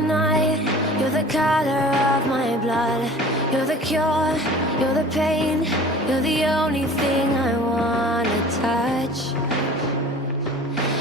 the night, you're the color of my blood. You're the cure, you're the pain, you're the only thing I wanna touch.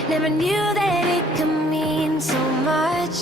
Never knew that it could mean so much,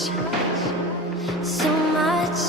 so much.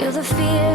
You're the fear,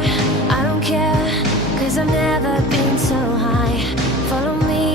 I don't care, 'cause I've never been so high. Follow me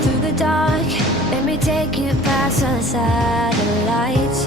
through the dark, let me take you past the satellites.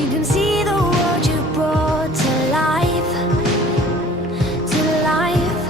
You can see the world you brought to life, to life.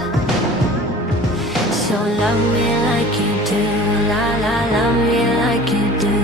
So love me like you do, la la, love me like you do.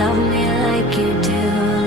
Love me like you do,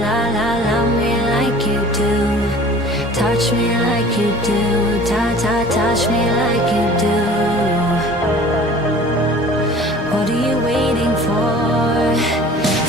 la la, love me like you do. Touch me like you do, ta ta, touch me like you do. What are you waiting for?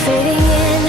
Fading in,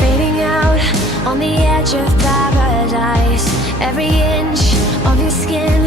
fading out, on the edge of paradise. Every inch of your skin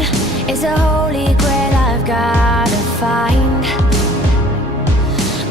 is a holy grail I've gotta find.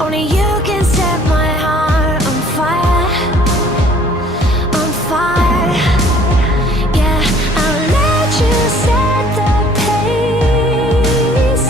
Only you can set my heart on fire, on fire. Yeah, I'll let you set the pace,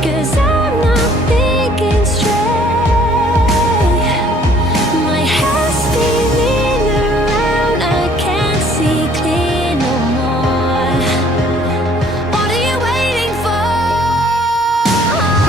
'cause I'm not thinking straight. My head's spinning around, I can't see clear no more. What are you waiting for?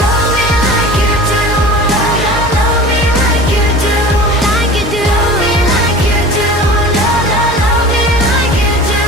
Love me like you do, love, love, love me like you do, like you do. Love me like you do, love, love, love me like you do.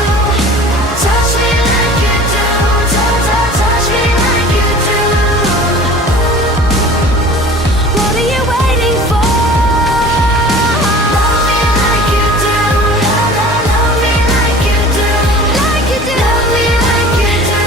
Touch me like you do, touch, touch, touch me like you do. What are you waiting for? Love me like you do, love, love, love me like you do, like you do. Love me like you do,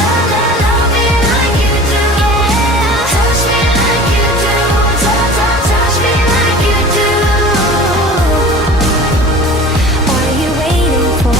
love, love, love me like you do. Yeah. Touch me like you do, touch, touch, touch me like you do. What are you waiting for?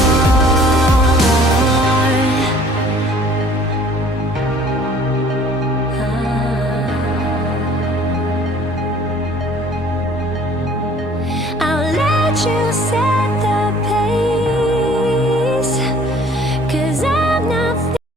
I'll let you say